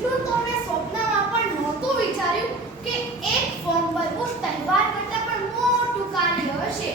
એટલું તો મેં સ્વપ્નમાં પણ નહોતું વિચાર્યું કે એક ફોર્મ ભરવું તહેવાર કરતાં પણ મોટું કાર્ય હશે.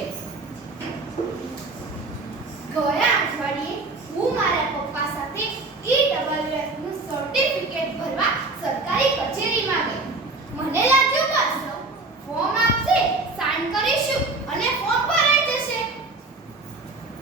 ગયા અઠવાડિયે હું મારા પપ્પા સાથે EWS નું સર્ટિફિકેટ ભરવા સરકારી કચેરીમાં ગઈ. મને લાગ્યું બસ ફોર્મ આપશે, સાઈન કરીશું અને ફોર્મ ભરાઈ જશે.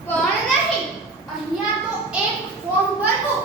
પણ નહીં, અહીંયા તો એક ફોર્મ ભરવું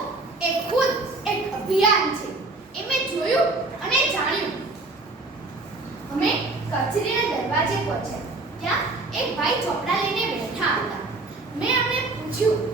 એ ખુદ એક અભિયાન છે. એ મેં જોયું અને જાણ્યું. અમે કચેરીના દરવાજે પહોંચ્યા. ત્યાં એક ભાઈ ચોપડા લઈને બેઠા હતા. મેં એમને પૂછ્યું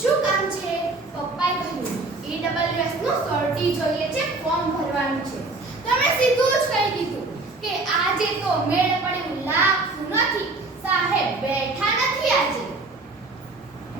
શું કામ છે? પપ્પાએ કહ્યું EWS નું સર્ટી જોઈએ છે, ફોર્મ ભરવાનું છે. તમે સીધું જ કહી દીધું કે આજે તો મેળ પડ્યું લાગતું નથી, સાહેબ બેઠા નથી આજે.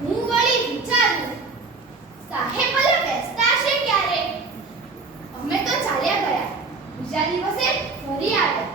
હું વળી વિચારું સાહેબ ભલે બેસતા હશે ક્યારે. અમે તો ચાલ્યા ગયા. બીજા દિવસે ફરી આવ્યા.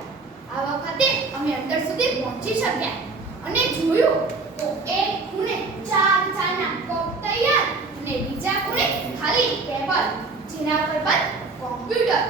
આ વખતે અમે અંદર સુધી પહોંચી શક્યા અને જોયું તો એક ખૂણે 4 ચાના કપ તૈયાર અને બીજા ખૂણે ખાલી ટેબલ, જેના પર બંધ કોમ્પ્યુટર.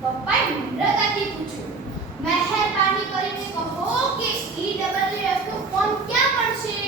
પપ્પાએ નમ્રતાથી પૂછ્યું, મહેરબાની કરીને કહો કે EWS નું ફોર્મ ક્યાં મળશે?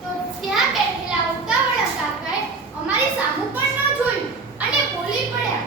તો ત્યાં બેઠેલા ઉતાવળા કાકાએ અમારી સામું પણ ન જોયું અને બોલી પડ્યા,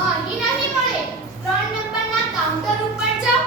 અહીં નહીં મળે, 3 નંબરના કાઉન્ટર ઉપર જાઓ.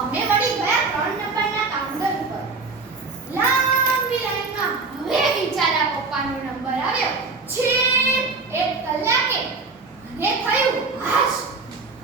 અમે વળી ગયા 3 નંબરના કાઉન્ટર ઉપર. લાંબી લાઈનમાં હવે બિચારા પપ્પાનો નંબર આવ્યો. છેક 1 કલાકે મને થયું, હાશ,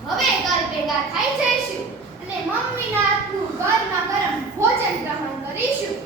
હવે ઘર ભેગા થઈ જઈશું અને મમ્મીના હાથનું ગરમા ગરમ ભોજન ગ્રહણ કરીશું.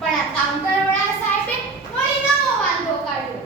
પણ આ કાઉન્ટરવાળા સાહેબે વળી નવો વાંધો કાઢ્યો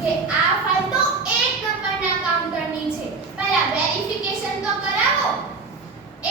કે આ ફાઇલ તો 1 નંબરના કાઉન્ટરની છે, પહેલા વેરિફિકેશન તો કરાવો.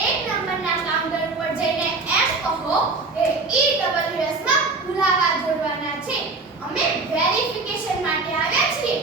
1 નંબરના કાઉન્ટર ઉપર જઈને એમ કહો કે EWS માં પુરાવા જોડવાના છે, અમે વેરિફિકેશન માટે આવ્યા છીએ.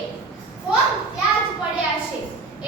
ફોર્મ ત્યાં જ પડ્યા છે,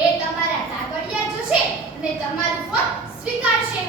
એ તમારા કાગળિયા જોશે અને તમારું ફોર્મ સ્વીકારશે.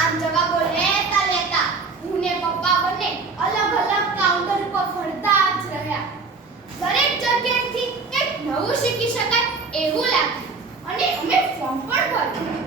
આમ જવાબો લેતા લેતા હું ને પપ્પા બંને અલગ અલગ કાઉન્ટર ઉપર ફરતા જ રહ્યા. દરેક જગ્યાએથી કંઈક નવું શીખી શકાય એવું લાગ્યું અને અમે ફોર્મ પણ ભર્યું.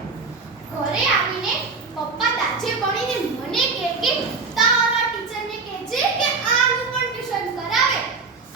ઘરે આવીને પપ્પા તાજે પડીને મને કહે કે તારા ટીચરને કહેજે કે આનું પણ ટ્યુશન કરાવે.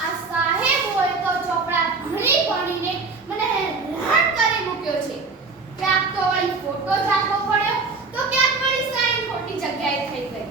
આ સાહેબોએ તો ચોપડા ભણીને મને હેરાન કરી મૂક્યો છે. ક્યાંક તો વળી ફોટો જ આપવો પડ્યો, તો ક્યાંક વળી સાઈન ખોટી જગ્યાએ થઈ ગઈ.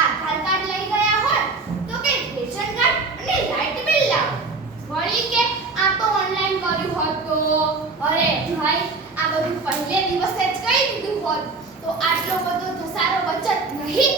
આધાર કાર્ડ લઈ ગયા હોય તો કે રેશન કાર્ડ અને લાઇટ બિલ લાવો. વળી કે આ તો ઓનલાઈન કર્યું હોત તો, અરે ભાઈ, આ બધું પહેલે દિવસે જ કહી દીધું હોત તો આટલો બધો ધસારો બચત નહીં.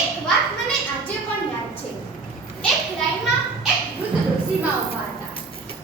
એક વાત મને આજે પણ યાદ છે. એક લાઈનમાં એક વૃદ્ધ ડોશીમા ઊભા હતા.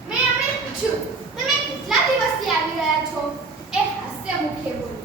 મેં એમને પૂછ્યું, તમે કેટલા દિવસથી આવી રહ્યા છો? એ હાસ્ય મુખે બોલી,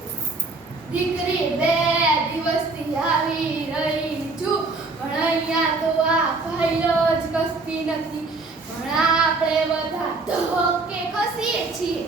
દીકરી 2 દિવસથી આવી રહી છું, પણ અહીંયા તો આ ફાઇલ જ કસતી નથી, પણ આપણે બધા ધક્કે ખસીએ છીએ.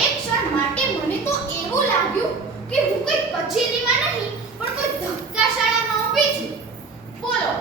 એક ક્ષણ માટે મને તો એવું લાગ્યું કે હું કોઈ કચેરીમાં નહીં પણ કોઈ ધક્કાશાળામાં ઊભી છું. બોલો,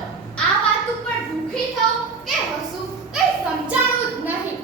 આ વાત ઉપર દુખી થવું કે હસવું કંઈ સમજાણું જ નહીં.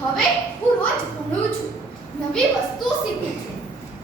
હવે હું રોજ ભણું છું, નવી વસ્તુ શીખું છું.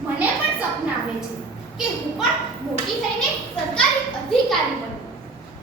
મને પણ સપના આવે છે કે હું પણ મોટી થઈને સરકારી અધિકારી બનું.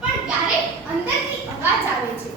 પણ ક્યારેક અંદરથી અવાજ આવે છે,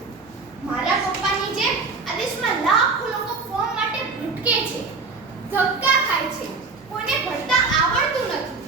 મારા પપ્પાની જેમ આ દેશમાં લાખો લોકો ફોર્મ માટે ભટકે છે, ધક્કા ખાય છે, કોઈને ભણતા આવડતું નથી,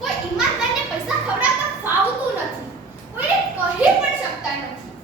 કોઈ ઈમાનદારને પૈસા ખવડાવતા ફાવતું નથી, કોઈને કહી પણ શકતા નથી.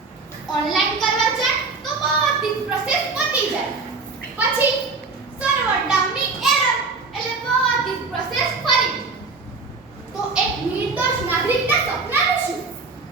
ઓનલાઈન કરવા જાય તો બધી પ્રોસેસ પતી જાય, પછી સર્વર ડાઉનની એરર, એટલે બધી પ્રોસેસ ફરી. તો એક નિર્દોષ નાગરિકના સપનાનું શું?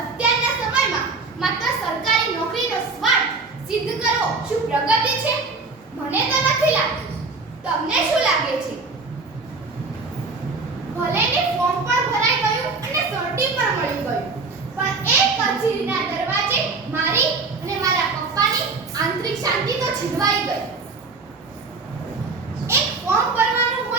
અત્યારના સમયમાં માત્ર સરકારી નોકરીનો સ્વાર્થ સિદ્ધ કરવો શું પ્રગતિ છે? મને તો નથી લાગતું. તમને શું લાગે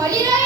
મળી રહે